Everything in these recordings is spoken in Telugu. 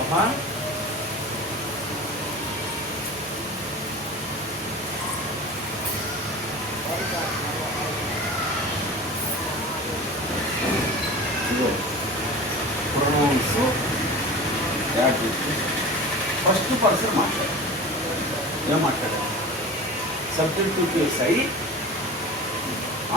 ఆహా ప్రొనౌన్స్ యాడ్ చేసి ఫస్ట్ పర్సన్ మాట్లాడారు. ఏం మాట్లాడారు? సబ్జెక్టు కేసు అయి,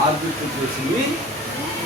ఆబ్జెక్టు కేసు మీ,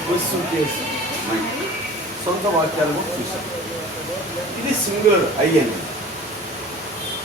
వస్తు కేసు మై, సొంత వాక్యాలు కూడా చూసాం. ఇది సింగులర్ ఐ అని.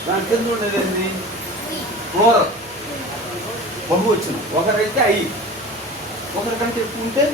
దాని కింద ఉండేది ఏంటి? ప్లూరల్, బహువచనం. ఒకరైతే ఐ, ఒకరికంటే ఎక్కువ ఉంటే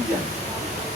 ఇది.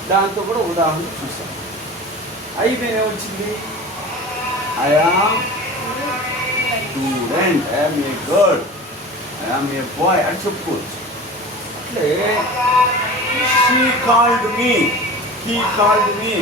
దాంతో కూడా ఉదాహరణ చూసాం. ఐ మీద ఏమొచ్చింది? I am student, I am a girl, I am a boy అని చెప్పుకోవచ్చు. అట్లే she called me, he called me,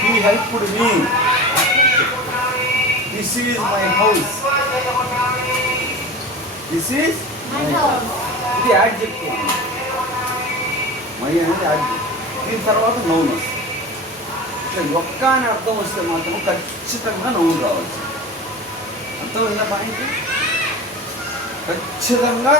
he helped me, this is my house, this is my house. ఇది యాడ్జెక్టివ్. మై అనేది యాడ్జెక్టివ్. దీని తర్వాత నౌన్ వస్తుంది. ఇట్లా ఒక్క అని అర్థం వస్తే మాత్రం ఖచ్చితంగా నౌన్ రావచ్చు. అర్థమైందా పాయింట్? ఖచ్చితంగా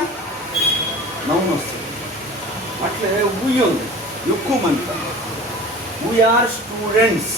నౌన్ వస్తుంది. అట్లే వీ ఉంది, ఎక్కువ మంది. We are students,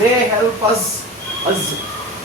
they help us, us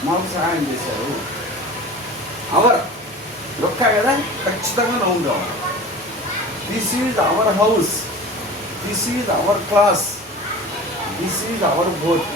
మాకు సహాయం చేశారు. అవర్ ఒక్క కదా, ఖచ్చితంగా నౌన్ రావాలి. This is our house, this is our class, this is our board.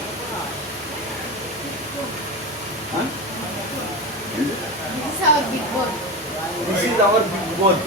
This is our big board.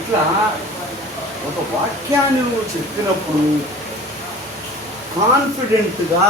ఇట్లా ఒక వాక్యాన్ని నువ్వు చెప్పినప్పుడు కాన్ఫిడెంట్గా,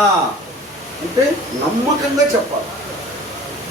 అంటే నమ్మకంగా చెప్పాలి.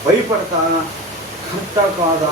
భయపడతా కరెక్టా కాదా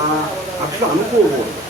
అట్లా అనుకోకూడదు.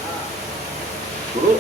ఇప్పుడు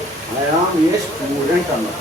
ఐ యామ్ ఏ స్టూడెంట్ అన్నావు,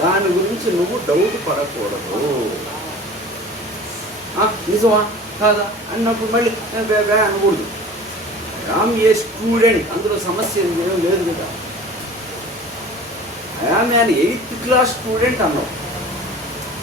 దాని గురించి నువ్వు డౌట్ పడకూడదు. నిజమా కాదా అన్నప్పుడు మళ్ళీ అనకూడదు. ఐ యామ్ ఏ స్టూడెంట్, అందులో సమస్య ఏం లేదు కదా. I am an 8th class student అన్నావు,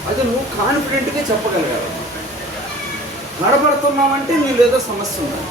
అది నువ్వు కాన్ఫిడెంట్గా చెప్పగలిగావు. తడబడుతున్నావంటే నీళ్ళు ఏదో సమస్య ఉండాలి.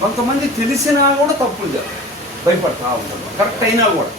కొంతమంది తెలిసినా కూడా తప్పులు చేస్తారు, భయపడతా ఉంటారు, కరెక్ట్ అయినా కూడా.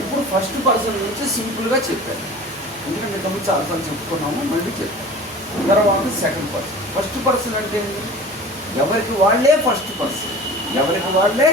ఇప్పుడు ఫస్ట్ పర్సన్ నుంచి సింపుల్గా చెప్పాను, ఎందుకంటే ఇంతకుముందు చాలాసార్లు చెప్పుకున్నాము, మళ్ళీ చెప్పాను. తర్వాత సెకండ్ పర్సన్. ఫస్ట్ పర్సన్ అంటే ఎవరికి వాళ్ళే ఫస్ట్ పర్సన్, ఎవరికి వాళ్ళే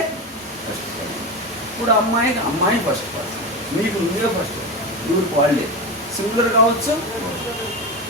ఫస్ట్ పర్సన్. ఇప్పుడు అమ్మాయి ఫస్ట్ పర్సన్, నీకు నువ్వే ఫస్ట్ పర్సన్, ఇవరికి వాళ్ళే. సింగులర్ కావచ్చు.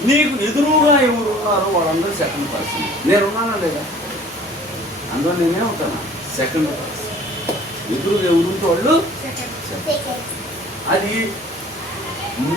నీకు ఎదురుగా ఎవరు ఉన్నారో వాళ్ళందరూ సెకండ్ పర్సన్. నేనున్నానా లేదా? అందులో నేనే ఉంటాను సెకండ్ పర్సన్. ఎదురుగా ఎవరుంటే వాళ్ళు అది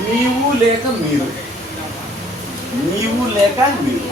నీవు లేక మీరు, నీవు లేక మీరు.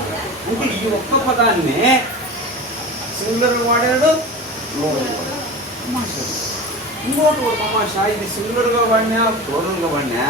అంటే ఈ ఒక్క పదాన్నే సింగులర్ వాడాడు, ప్లూరల్ వాడాడు. తమాషా ఇంకోటి కూడా తమాషా, ఇది సింగులర్గా వాడినా ప్లూరల్గా వాడినా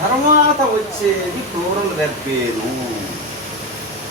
తర్వాత వచ్చేది ప్లూరల్ వెర్బేను.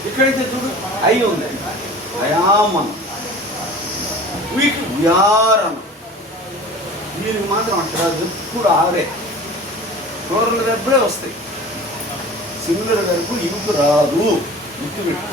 ఇక్కడైతే చూడు ఐ ఉంది, అయామ్ అన్న, వీటికి ఉయార్ అన్న. వీరికి మాత్రం అక్కడ ఎప్పుడు ఆరే ప్లూరల్ వెర్బే వస్తాయి. సింగులర్ వెర్బు ఇవుకు రాదు. ఇటు పెట్టు.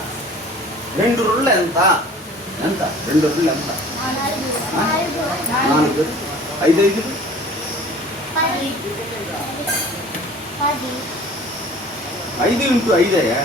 2 రోజులు ఎంత? 2 రోజులు ఎంత? 4, 5, 5 5 ఇంటూ 5 అయ్యా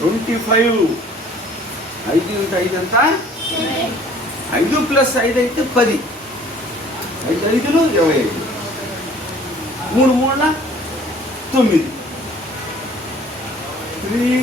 25. 5 ఇంటూ 5 ఎంత? 5 ప్లస్ 5 అయితే 10. 5 5లు 25. 3 3ల 9. 3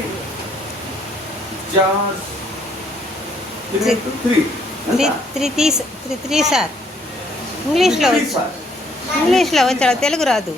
just 3 into 3. 3 సార్. ఇంగ్లీష్లో వచ్చాడు, తెలుగు రాదు.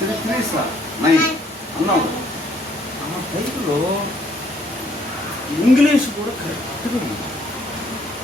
3 సార్ 9 అన్నాము. ఆ టైంలో ఇంగ్లీష్ కూడా కరెక్ట్గా ఉంది.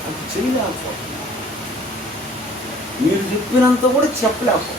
అది చేయలేకపోతున్నా, మీరు చెప్పినంత కూడా చెప్పలేకపో.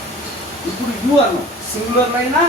ఇప్పుడు యూ అన్నాం, సింగులర్ అయినా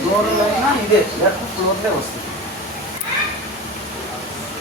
ప్లూరల్ అయినా ఇదే లేకపోతే ప్లూరలే వస్తుంది.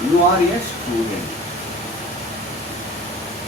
You are a student.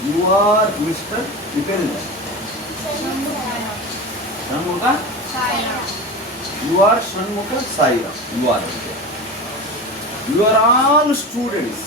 You are mister preparing Shanmukha. You are Shanmukha Sairam. You are అంటే యు ఆర్ ఆల్ స్టూడెంట్స్.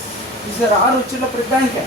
ఈసారి ఆరు వచ్చిన ప్రతిదానికే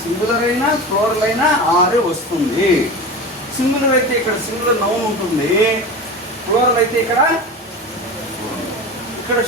సింగులర్ అయినా ఫ్లోరల్ అయినా ఆరే వస్తుంది. సింగులర్ అయితే ఇక్కడ సింగులర్ నౌన్ ఉంటుంది, ఫ్లోరల్ అయితే ఇక్కడ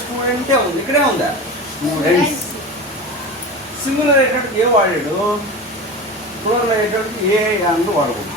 స్టూడెంటే ఉంది, ఇక్కడే ఉందా స్టూడెంట్స్. సింగులర్ అయ్యేటప్పుడు ఏ వాడాడు, ఫ్లోరల్ అయ్యేటప్పుడు ఏ అంటూ వాడకూడదు.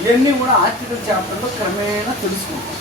ఇవన్నీ కూడా ఆర్టికల్ చాప్టర్లో క్రమేణా తెలుసుకుంటాం.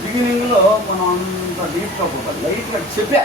బిగినింగ్లో మనం అంత డీప్గా పోవాలి, లైట్గా చెప్పా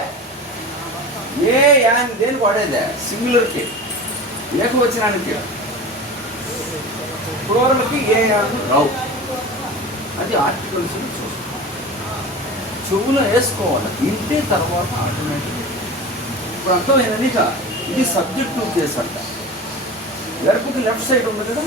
ఏ యాన్ దేనికి వాడేదే, సింగులర్కి ఏకవచనానికి, ఫ్లోరల్కి ఏ యాన్ రావు. అది ఆర్టికల్స్ చూస్తాం, చెవులో వేసుకోవాలి, వింటే తర్వాత ఆటోమేటిక్. ఇప్పుడు అర్థమైంది ఇక ఇది సబ్జెక్టు కేసు అంట. వెర్బ్కి లెఫ్ట్ సైడ్ ఉంది కదా,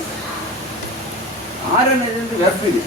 ఆర్ అనేది వెర్బ్, ఇది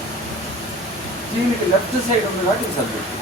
దీనికి లెఫ్ట్ సైడ్ ఉంది కాబట్టి ఇది సబ్జెక్ట్.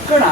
ఇక్కడ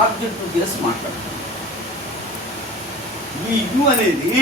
ఆబ్జెక్టివ్ కేసు మాట్లాడుతుంది. ఈ యు అనేది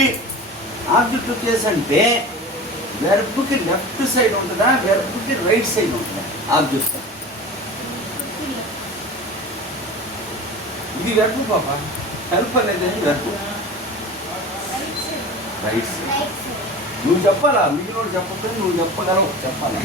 ఆబ్జెక్టివ్ కేసు అంటే వెర్బ్కి లెఫ్ట్ సైడ్ ఉంటుందా, వెర్బ్కి రైట్ సైడ్ ఉంటుందా ఆబ్జెక్ట్. ఇది వెర్బ్ పాప, హెల్ప్ అనేది వెర్బ్ రైట్ సైడ్. నువ్వు చెప్పాలా, మిగిలిన చెప్పకపోతే నువ్వు చెప్పగలవు, చెప్పాలా.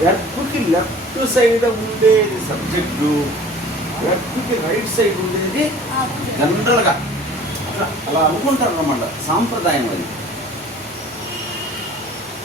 వెర్బ్కి లెఫ్ట్ సైడ్ ఉండేది సబ్జెక్టు, వెర్బ్కి రైట్ సైడ్ ఉండేది జనరల్గా అలా అనుకుంటారు అన్నమాట, సాంప్రదాయం అది.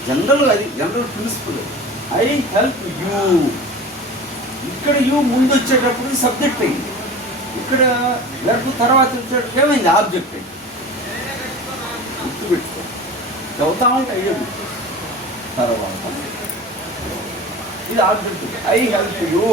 జనరల్గా అది general principal. I help you, ఇక్కడ యూ ముందు వచ్చేటప్పుడు సబ్జెక్ట్ అయింది, ఇక్కడ వెర్బ్ తర్వాత వచ్చేటప్పుడు ఏమైంది ఆబ్జెక్ట్ అయింది. గుర్తుపెట్టుకో, చదువుతా ఉంటే అయ్యే గుర్తు. తర్వాత ఇది ఆబ్జెక్ట్. ఐ హెల్ప్ యూ,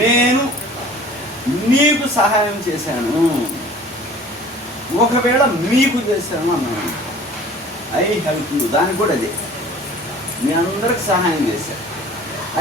నేను నీకు సహాయం చేశాను, ఒకవేళ మీకు చేశాను అన్నాను. ఐ హెల్ప్ యూ దానికి కూడా అదే, మీ అందరికి సహాయం చేశాను.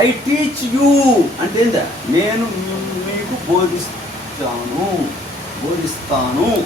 ఐ టీచ్ యూ అంటే ఏందా, నేను మీకు బోధిస్తాను,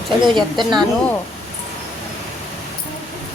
చదువు చెప్తున్నాను.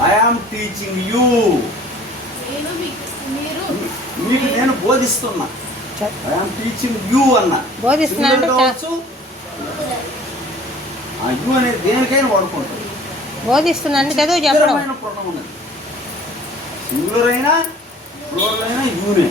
ఐ ఆమ్ టీచింగ్ యూ, మీకు నేను బోధిస్తున్నా. ఐ ఆమ్ టీచింగ్ యూ అన్న బోధిస్తున్నాను కావచ్చు. ఆ యూ అనేది దేనికైనా వాడుకుంటుంది. బోధిస్తున్నాను చదువు చెప్పడం. ప్రణం ఉన్నది, సింగులర్ అయినా ఫ్లోరల్ అయినా యూనే.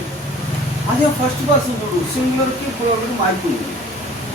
అదే ఫస్ట్ పర్సన్ చూడు, సింగులర్కి ఫ్లోరల్కి మారిపోయింది,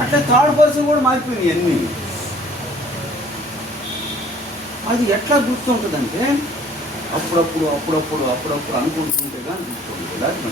అట్లా థర్డ్ పర్సన్ కూడా మారిపోయింది అన్నీ. అది ఎట్లా గుర్తుంటుందంటే అప్పుడప్పుడు అప్పుడప్పుడు అప్పుడప్పుడు అనుకుంటుంటే కానీ గుర్తుంటుంది, దాన్ని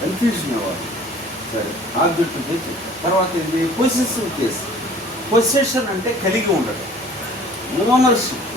కన్ఫ్యూజన్ అవ్వాలి. సరే, ఆబ్జెక్ట్ కేసు. తర్వాత ఏంటి, పొసెసివ్ కేసు. పొసెషన్ అంటే కలిగి ఉండటం, ఓనర్షిప్.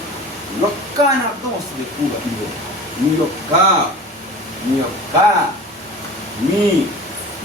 యొక్క అనే అర్థం వస్తుంది ఎక్కువగా. మీ యొక్క, మీ యొక్క, మీ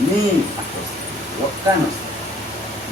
మీ అట్లా వస్తుంది, యొక్క అని వస్తుంది.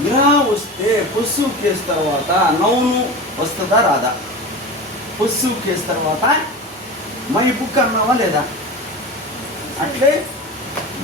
ఇలా వస్తే పొస్సివ్ కేసు తర్వాత నౌను వస్తుందా రాదా? పొస్సివ్ కేసు తర్వాత మై బుక్ అన్నావా లేదా? అట్లే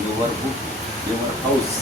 యువర్ బుక్, యువర్ హౌస్.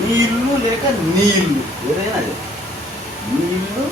నీళ్ళు లేక నీళ్ళు, ఏదైనా అదే. నీళ్ళు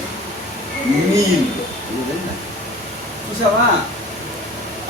నీళ్ళు ఏదైనా. చూసావా,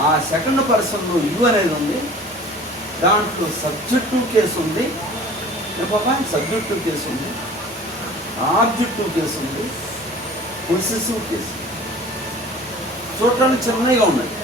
ఆ సెకండ్ పర్సన్లో యు అనేది ఉంది, దాంట్లో సబ్జెక్టివ్ కేసు ఉంది, పాపా సబ్జెక్టివ్ కేసు ఉంది, ఆబ్జెక్టివ్ కేసు ఉంది, పొసెసివ్ కేసు. చూడటానికి చిన్నగా ఉన్నది.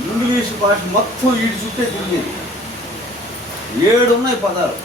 ఇంగ్లీష్ భాష మొత్తం వీటి చుట్టే తిరిగేది. 7 ఉన్నాయి పదాలు,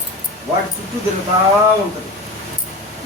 వాటి చుట్టూ తిరుగుతూ ఉంటుంది.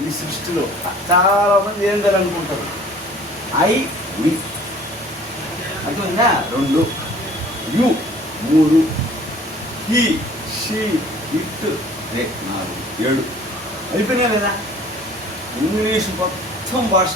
ఈ సృష్టిలో చాలామంది ఏం చేయాలనుకుంటారు, ఐ వి అర్థమైందా 2, యు 3, హీ షీ ఇట్ 4, 7 అయిపోయినా లేదా? ఇంగ్లీష్ మొత్తం భాష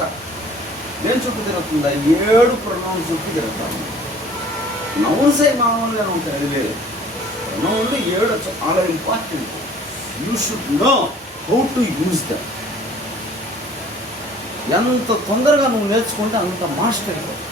దేని చుట్టూ తిరుగుతుందా? 7 ప్రొనౌన్స్ చుట్టూ తిరుగుతాము. నౌన్స్ అయి మామూలుగానే ఉంటాయి, అది లేదు. ప్రొనౌన్లు 7 చాలా important. You should know how to use that. ఎంత తొందరగా నువ్వు నేర్చుకుంటే అంత మాస్టర్ అయిపోతావు.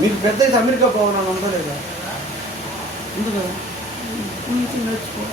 మీకు పెద్ద అయితే అమెరికా పోవాలని ఉందా లేదా? ఉంది కదా, నుంచి నేర్చుకో.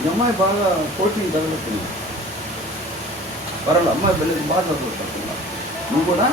ఈ అమ్మాయి బాగా కోటింగ్ తగలుతున్నావు, పర్వాలేదు అమ్మాయి వెళ్ళేది బాగా చదువుతున్నా, నువ్వు కూడా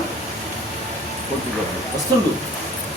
కోటింగ్ వస్తుండు,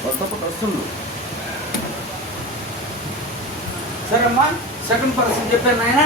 వాళ్ళతో పాటు వస్తుండు. సరే అమ్మా, సెకండ్ పర్సన్ చెప్పాను ఆయన.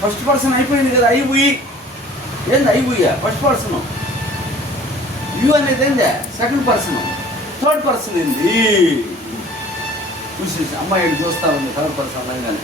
ఫస్ట్ పర్సన్ అయిపోయింది కదా, అయిపోయి ఏంది అయిపోయా ఫస్ట్ పర్సన్. యూ అనేది ఏందే సెకండ్ పర్సన్. థర్డ్ పర్సన్ ఏంది చూసి అమ్మాయి చూస్తా ఉంది థర్డ్ పర్సన్ అనగానే.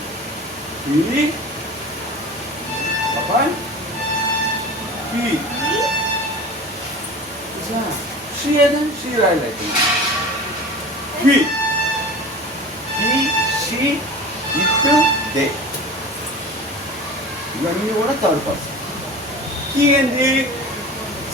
షీ ఏదో షీ రాయలే, షీ ఇట్ దే, ఇవన్నీ కూడా థర్డ్ పర్సన్. కీ ఏంది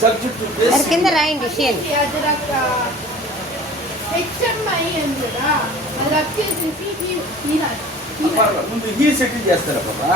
సబ్జెక్ట్ మరి కింద రాయండి షేర్. ముందు హీ సెటిల్ చేస్తారా పాపా,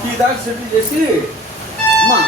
హీ దాకా సెటిల్ చేసి అమ్మా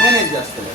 మేనేజ్ చేస్తారు.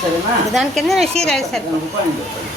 సరేనా, దాని కింద షేర్ రాశారు. దాని ఉపాయం చెప్పండి,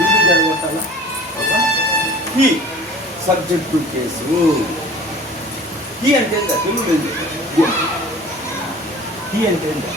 ఎందుకు జరగొట్టాలా. He subject case. హీ అంటే ఏంటో తెలుగు లేదు. హీ అంటే ఏంటో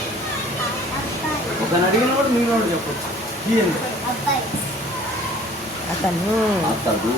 ఒక అడిగిన కూడా మీరు చెప్పచ్చు. హీ అంటే అతను అతడు,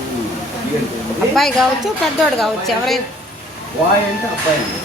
అబ్బాయి కావచ్చు పెద్దోడు కావచ్చు ఎవరైనా. వాయ్ అంటే అబ్బాయి అండి,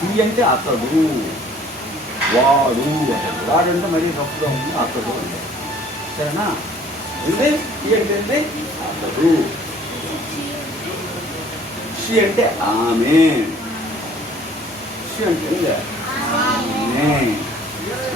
హీ అంటే అతడు, వాడు. వాడు అంటే మరీ రఫ్గా ఉంది, అతడు అంటే. సరేనా, ఇది హీ అంటే అతడు, షీ అంటే ఆమె, షీ అంటే ఏందా ఆమె,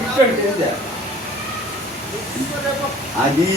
ఇట్ అంటే ఏందా అది,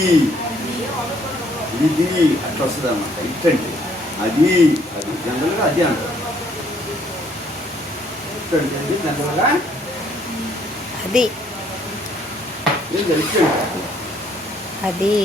ఇది అట్లా వస్తుంది అన్నమాట. ఇట్ అంటే అది, అది జనరల్గా అది అంటారు. ఇట్ అంటే జనరల్గా అది, ఏందా ఇట్ అంటే అది.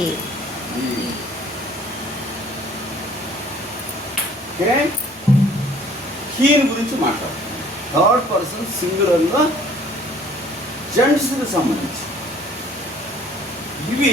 ఓకే, హీన్ గురించి మాట్లాడుతున్నాం. థర్డ్ పర్సన్ సింగులర్లో జెంట్స్కి సంబంధించి. ఇవి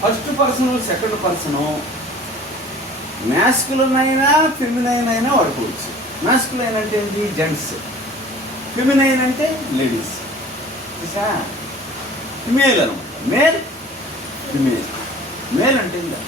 first person second person masculine అయినా ఫెమినైన్ అయినా వాడుకోవచ్చు. మ్యాస్కులైన్ అంటే ఏంటి జెంట్స్, ఫెమినైన్ అంటే లేడీస్. మేల్ అనమాట, మేల్ ఫిమేల్. మేల్ అంటే ఏంటో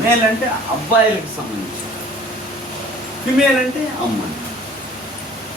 మేల్ అంటే అబ్బాయిలకు సంబంధించి, ఫిమేల్ అంటే అమ్మాయి.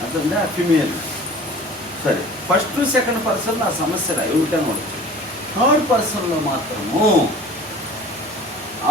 అర్థంగా ఫిమేల్. సరే, ఫస్ట్ సెకండ్ పర్సన్లో ఆ సమస్య ఎవరికైనా ఉండొచ్చు. థర్డ్ పర్సన్లో మాత్రము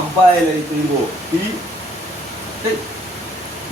అబ్బాయిలు అయితే ఇగో ఈ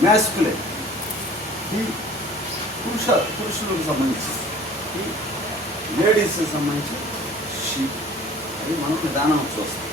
మ్యాస్కులైన్, ఈ పురుషులకు సంబంధించి, ఈ లేడీస్కి సంబంధించి షీ. అది మనం విధానం చూస్తాం.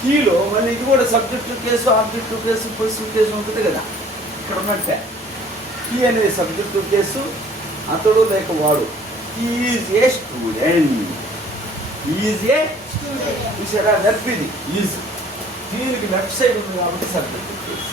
కీలో మళ్ళీ ఇది కూడా subject case, objective case, positive case ఉంటుంది కదా. ఇక్కడ ఉన్నట్టే కీ అనేది సబ్జెక్టు కేసు, అతడు లేక వాడు. Is a student, is a చూసారా వెర్బ్ ఇది ఈజ్. దీనికి లెఫ్ట్ సైడ్ ఉంది కాబట్టి subject case.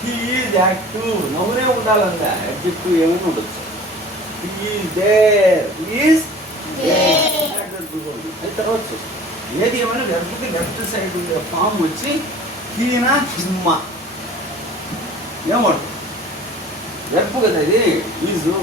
He is active, నవ్వునే ఉండాలందా, అడ్జెక్టివ్ ఏమైనా ఉండొచ్చు. హీ ఈజ్ దేర్, ఈజ్ తర్వాత చూస్తాం. ఏది ఏమైనా వెర్బ్కి లెఫ్ట్ సైడ్ ఉండే ఫామ్ వచ్చి హీనా హిమ్మ ఏమవుతుంది వెర్బ్ కదా ఇది ఈజు.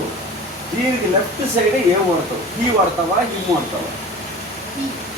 దీనికి లెఫ్ట్ సైడ్ ఏం వాడతావు, హీ వాడతావా హిమ్ వాడతావా?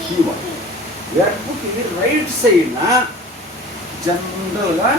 హీ వాడతావు. వెర్బ్కి రైట్ సైడ్న జనరల్గా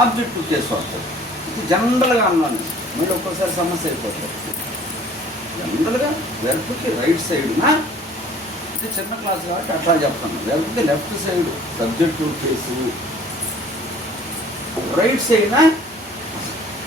ఆబ్జెక్టివ్ కేసు వాడతాడు. ఇది జనరల్గా అన్నాను, మళ్ళీ ఒక్కోసారి సమస్య అయిపోతుంది. జనరల్గా వెర్బ్కి రైట్ సైడ్న, ఇది చిన్న క్లాస్ కాబట్టి అట్లా చెప్తాను. వెర్బ్కి left side subjective case, right సైడ్న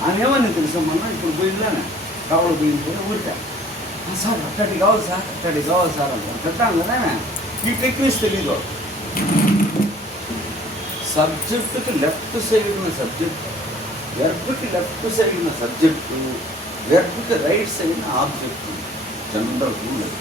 ఆమె ఏమని తెలుసమ్మన్నా, ఇప్పుడు పోయిందానే కావాలి పోయింది ఊరికా సార్ అట్టడి కావాలి సార్, అట్టడి కావాలి సార్ అంటే పెట్టాను కదా. ఈ టెక్నిక్స్ తెలీదు. సబ్జెక్టుకి లెఫ్ట్ సైడ్ ఉన్న సబ్జెక్ట్, వెర్బ్కి లెఫ్ట్ సైడ్ ఉన్న సబ్జెక్టు, వెర్బ్కి రైట్ సైడ్ ఉన్న ఆబ్జెక్టు. జనరల్ రూల్ అది.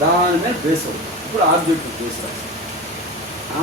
దాని మీద బేస్ అవుతుంది. ఇప్పుడు ఆబ్జెక్టు బేస్ రాస్తాం.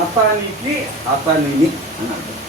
అతనికి అతనిని అని అంటారు,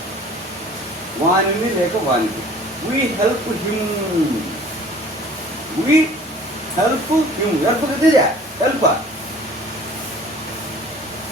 వానిని లేక వానికి. We help him, we help him verb ఇదే హెల్ప్.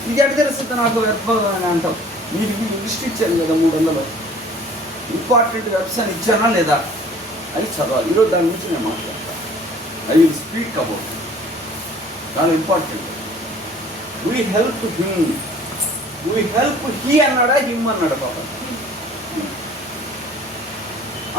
ఇది ఎట్ట తెలుస్తుంది నాకు వెర్బ్ అని అంటావు. మీకు లిస్ట్ ఇచ్చాను కదా 300 ఇంపార్టెంట్ వెర్బ్స్ అని ఇచ్చానా లేదా అది చదవాలి. ఈరోజు దాని గురించి నేను మాట్లాడతాను. ఐ విల్ స్పీక్ అబౌట్ దాని important. We help him, we help he అన్నాడా హిమ్ అన్నాడా పాప.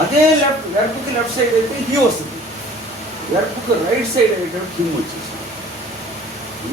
అదే లెఫ్ట్ వెర్బ్కి లెఫ్ట్ సైడ్ అయితే హీ వస్తుంది, వెర్బ్కి రైట్ సైడ్ అయ్యేటప్పుడు హిమ్ వచ్చేసింది.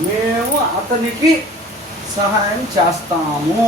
మేము అతనికి సహాయం చేస్తాము.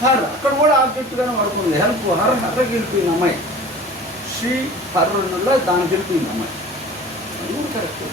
హర్ అక్కడ కూడా ఆబ్జెక్ట్గానే పడుతుంది. హెల్ప్ హర్, హర్ గెలిపోయింది అమ్మాయి. షీ హర్లో దానికి గెలిపోయింది అమ్మాయి. అది కూడా కరెక్ట్.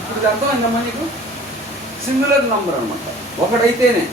ఇప్పుడు అర్థమైందమ్మా నీకు? సింగులర్ నంబర్ అనమాట, ఒకడైతేనే.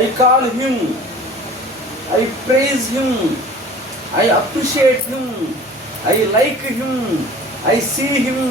I call him, I praise him, I appreciate him, I like him, I see him.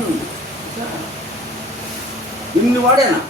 ఇన్ని వాడేనా?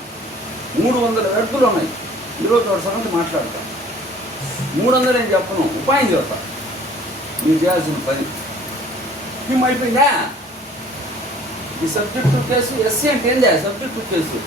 300 వెర్బులు ఉన్నాయి. ఈరోజు వాడు సంగతి మాట్లాడతాం. 300 ఏం చెప్పను, ఉపాయం చెప్తా. మీరు చేయాల్సిన పని. హిమ్ అయిపోయిందా? ఈ సబ్జెక్టు కేసు. ఎస్సీ అంటే ఏందా? Subject case.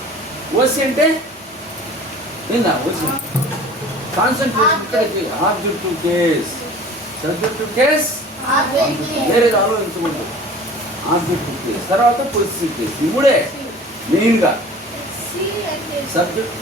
ఓసీ అంటే ఏందా? ఓసీ కాన్సన్ట్రేషన్ ఇక్కడికి. ఆబ్జెక్టు కేస్, సబ్జెక్టు కేస్, వేరేది ఆలోచించకూడదు. ఆబ్జెక్టు కేస్ తర్వాత పొజిటివ్ కేస్. ఈ మూడే మెయిన్గా సబ్జెక్ట్.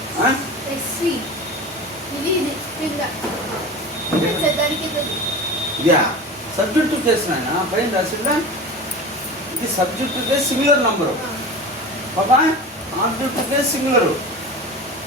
ఇదా సబ్జెక్టు కేసు నాయన పైన రాసిందా? ఇది సబ్జెక్టు కేస్ సింగులర్ నంబరు బాబా. Object case singular.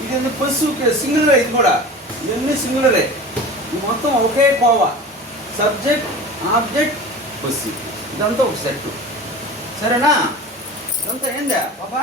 ఇది పొజిటివ్ కేస్ సింగులరే. ఇది కూడా ఇవన్నీ సింగులరే. ఇది మొత్తం ఒకే కోవా. Subject, object, positive. ఇదంతా ఒక సెట్. సరేనా? ఇదంతా ఏందా పాపా?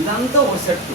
ఇదంతా ఒక set.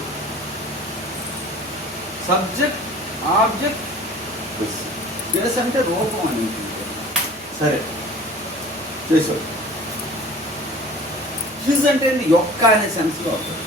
Subject, object, positive. Case అంటే రూపం అని. సరే చేసాడు. హిజ్ అంటే యొక్క అనే సెన్స్లో వస్తుంది.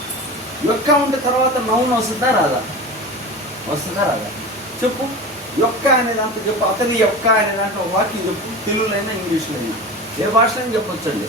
యొక్క ఉంటే తర్వాత నౌన్ వస్తుందా రాదా? వస్తుందా రాదా? చెప్పు. యొక్క అనే దాంట్లో చెప్పు. అతని యొక్క అనే దాంట్లో ఒక వాక్యం చెప్పు. తెలుగులో అయినా ఇంగ్లీష్లో అయినా ఏ భాషలో అయినా చెప్పొచ్చండి.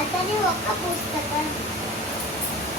అతని ఒక్క పుస్తకం.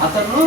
అతను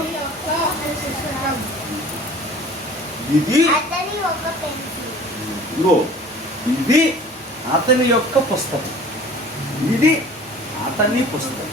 ఇది అతని ఒక్క పెన్సిల్. ఇగో ఇది అతని యొక్క పుస్తకం. ఇది అతని పుస్తకం.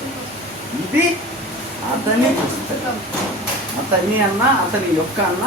ఇది అతని పుస్తకం. అతని అన్న అతని యొక్క అన్న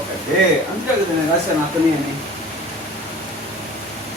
ఒకటే. అంతే కదా నేను రాశాను అతని అని.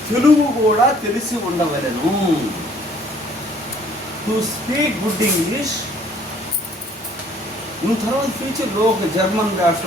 తెలుగు కూడా తెలిసి ఉండవలెను. To speak good English. నువ్వు తర్వాత ఫ్యూచర్లో ఒక జర్మన్ భాష,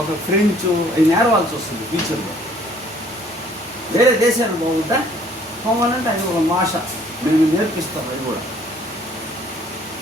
ఒక ఫ్రెంచ్ అవి నేర్వాల్సి వస్తుంది ఫ్యూచర్లో. వేరే దేశాన్ని బాగుంటా పోవాలంటే అది ఒక భాష నేను నేర్పిస్తాను. అది కూడా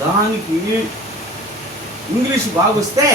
దానికి ఇంగ్లీష్ బాగొస్తే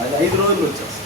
అది 5 రోజులు వచ్చేస్తుంది.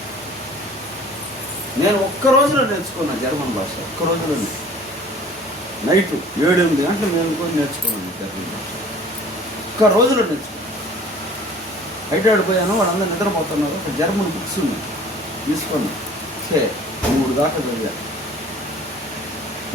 నేను ఒక్క రోజులో నేర్చుకున్నాను జర్మన్ భాష. ఒక్క రోజులోనే నైట్ 7-8 గంటలు నేను కూడా నేర్చుకున్నాను జర్మన్ భాష. ఒక్క రోజులో నేర్చుకున్నాను. హైదరాబాద్ పోయాను, వాళ్ళందరూ నిద్రపోతున్నారు. ఒక జర్మన్ బుక్స్ ఉన్నాయి, తీసుకున్నాను. సరే 3 దాకా చదివాను.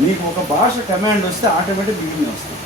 నీకు ఒక భాష కమాండ్ వస్తే ఆటోమేటిక్ బిగిన్ వస్తుంది.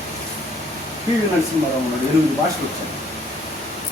పివి నరసింహారావు ఉన్నాడు, 8 భాషలు వచ్చాను.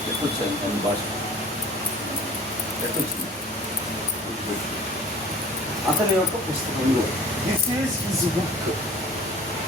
ఎట్టొచ్చాను తన భాష ఎట్టొచ్చింది. అతని యొక్క పుస్తకం. This is his book.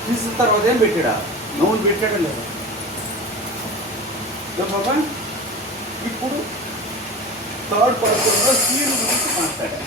His తర్వాత ఏం పెట్టాడా? నౌన్ పెట్టాడా లేదా? బాబా ఇప్పుడు థర్డ్ పర్సన్లో దీని గురించి మాట్లాడా.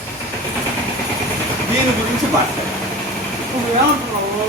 దీని గురించి మాట్లాడా. ఇప్పుడు ఏమంటున్నావు?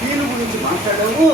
దీని గురించి మాట్లాడావు,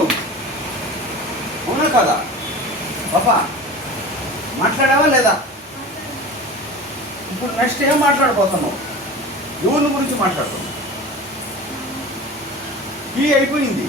అవునా కదా బాబా? మాట్లాడావా లేదా? ఇప్పుడు నెక్స్ట్ ఏం మాట్లాడబోతున్నావు? ఎవరి గురించి మాట్లాడుతున్నావు? ఈ అయిపోయింది.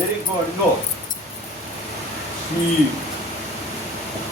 Very good. గో.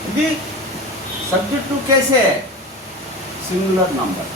ఇది సబ్జెక్టు కేసే సింగులర్ నంబర్.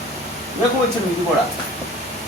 ఏకవచనం ఇది కూడా.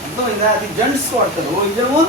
అర్థమైందా? అది జెంట్స్కి వాడతారు. ఇదేమో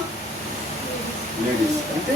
లేడీస్. అంటే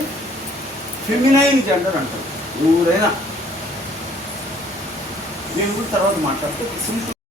ఫెమినైన్ జెండర్ అంటారు. ఎవరైనా నేను కూడా తర్వాత మాట్లాడుతూ సింపుల్